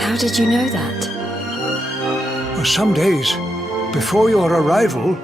How did you know that? For some days before your arrival,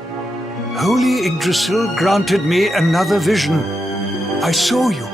Holy Yggdrasil granted me another vision. I saw you,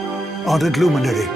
honored luminary.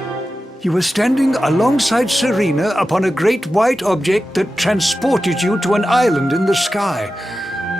You were standing alongside Serena upon a great white object that transported you to an island in the sky.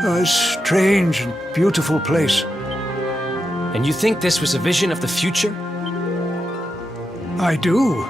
A strange and beautiful place. And you think this was a vision of the future? I do,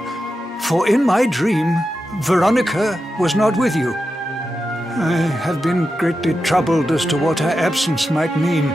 for in my dream, Veronica was not with you. I have been greatly troubled as to what her absence might mean.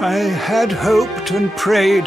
I had hoped and prayed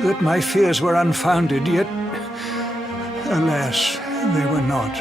that my fears were unfounded, yet, alas, they were not.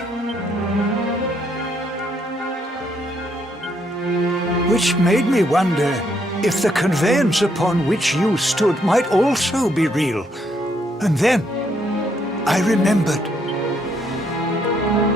Which made me wonder if the conveyance upon which you stood might also be real. And then I remembered.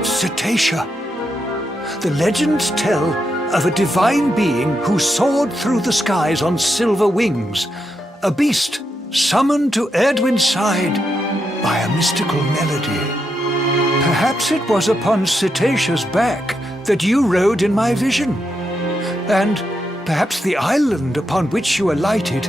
Cetacea. The legends tell of a divine being who soared through the skies on silver wings, a beast summoned to Erdwin's side by a mystical melody. Perhaps it was upon Cetacea's back that you rode in my vision. And perhaps the island upon which you alighted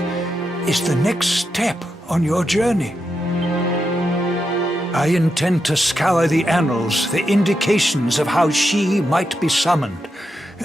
is the next step on your journey. I intend to scour the annals for indications of how she might be summoned.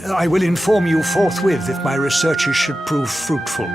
I will inform you forthwith if my researches should prove fruitful.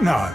Now,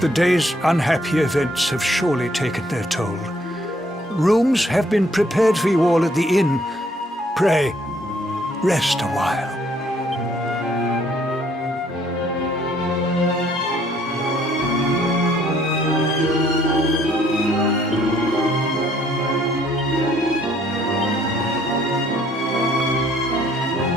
the day's unhappy events have surely taken their toll. Rooms have been prepared for you all at the inn. Pray, rest a while.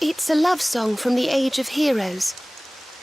It's a love song from the Age of Heroes.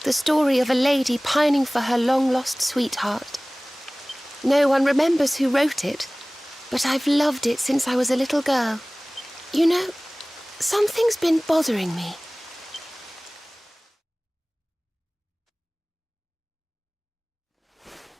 The story of a lady pining for her long-lost sweetheart. No one remembers who wrote it, but I've loved it since I was a little girl. You know, something's been bothering me.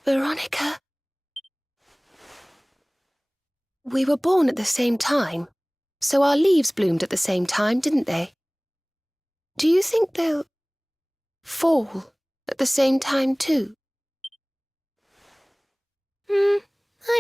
Veronica? We were born at the same time, so our leaves bloomed at the same time, didn't they? Do you think they'll fall at the same time too? I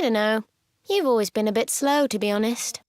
don't know. You've always been a bit slow, to be honest.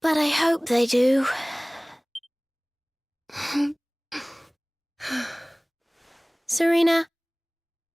But I hope they do. Serena,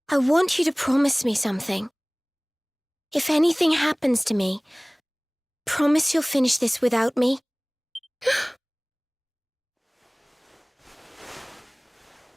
I want you to promise me something. If anything happens to me, Promise you'll finish this without me?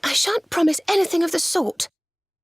I shan't promise anything of the sort.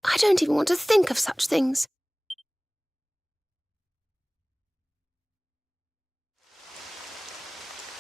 I don't even want to think of such things.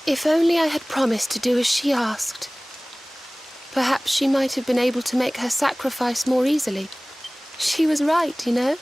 If only I had promised to do as she asked. Perhaps she might have been able to make her sacrifice more easily. She was right, you know.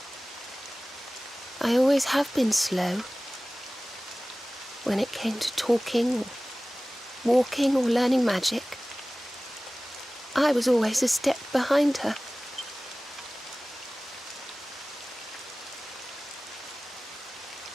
I always have been slow. When it came to talking, or walking, or learning magic, I was always a step behind her.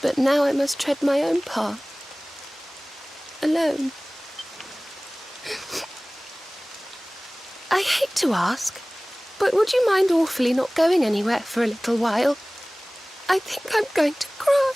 But now I must tread my own path. Alone. I hate to ask, but would you mind awfully not going anywhere for a little while? I think I'm going to cry.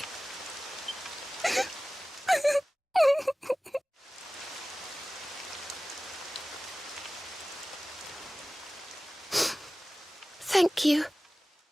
Thank you.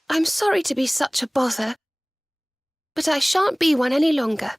I'm sorry to be such a bother, but I shan't be one any longer.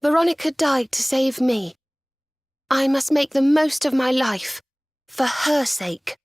Veronica died to save me. I must make the most of my life, for her sake.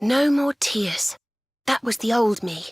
No more tears. That was the old me.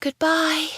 Goodbye.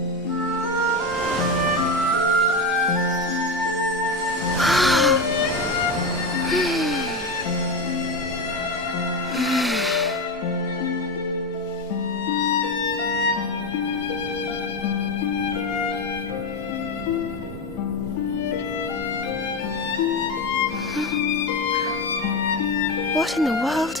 What in the world?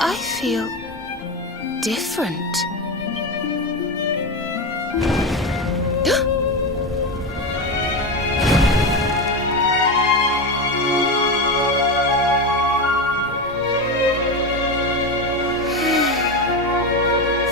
I feel different.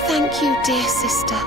Thank you, dear sister.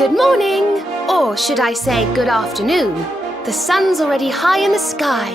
Good morning, or should I say good afternoon? The sun's already high in the sky.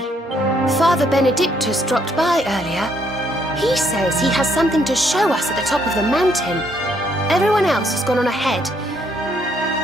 Father Benedictus dropped by earlier. He says he has something to show us at the top of the mountain. Everyone else has gone on ahead.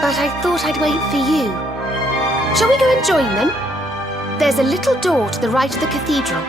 But I thought I'd wait for you. Shall we go and join them? There's a little door to the right of the cathedral.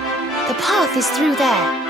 The path is through there.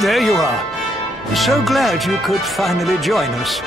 There you are. So glad you could finally join us.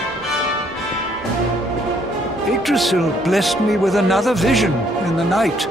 Yggdrasil blessed me with another vision in the night.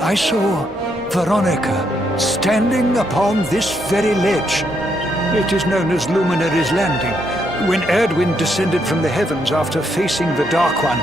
I saw Veronica standing upon this very ledge. It is known as Luminary's Landing. When Erdwin descended from the heavens after facing the Dark One,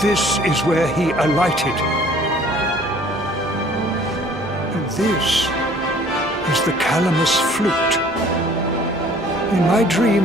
this is where he alighted. And this is the Calamus flute. In my dream,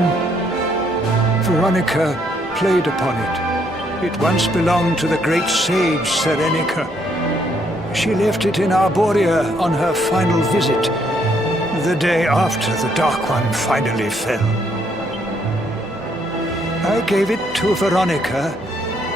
Veronica played upon it. It once belonged to the great sage Serenica. She left it in Arboria on her final visit, the day after the Dark One finally fell. I gave it to Veronica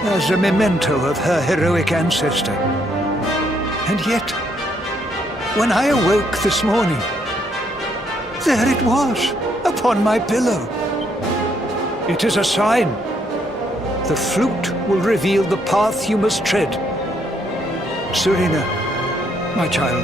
as a memento of her heroic ancestor. And yet, when I awoke this morning, there it was, upon my pillow. It is a sign. The flute will reveal the path you must tread. Serena, my child,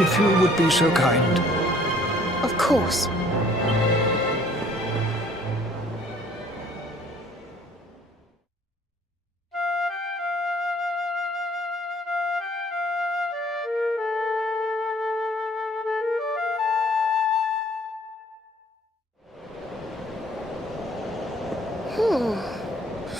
if you would be so kind. Of course.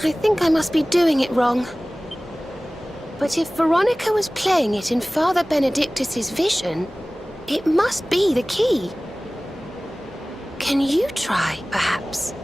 I think I must be doing it wrong. But if Veronica was playing it in Father Benedictus's vision, it must be the key. Can you try, perhaps?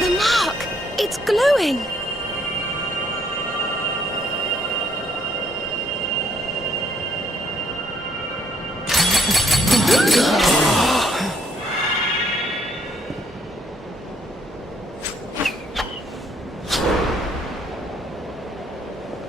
The mark! It's glowing!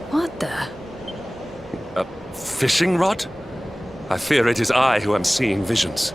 What the? A fishing rod? I fear it is I who am seeing visions.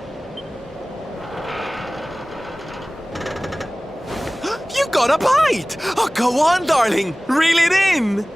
You got a bite! Oh, go on, darling! Reel it in!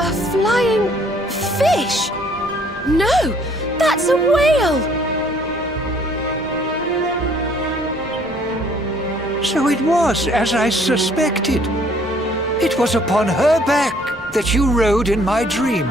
A flying fish? No, that's a whale! So it was as I suspected. It was upon her back that you rode in my dream.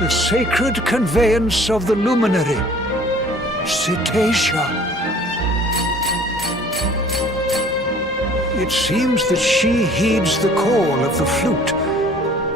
The sacred conveyance of the luminary, Cetacea. It seems that she heeds the call of the flute.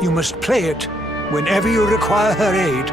You must play it whenever you require her aid.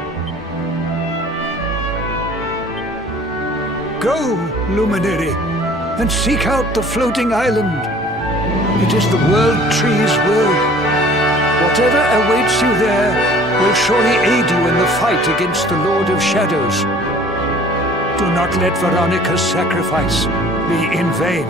Go, luminary, and seek out the floating island. It is the World Tree's will. Whatever awaits you there will surely aid you in the fight against the Lord of Shadows. Do not let Veronica's sacrifice be in vain.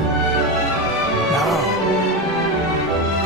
Now,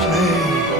play.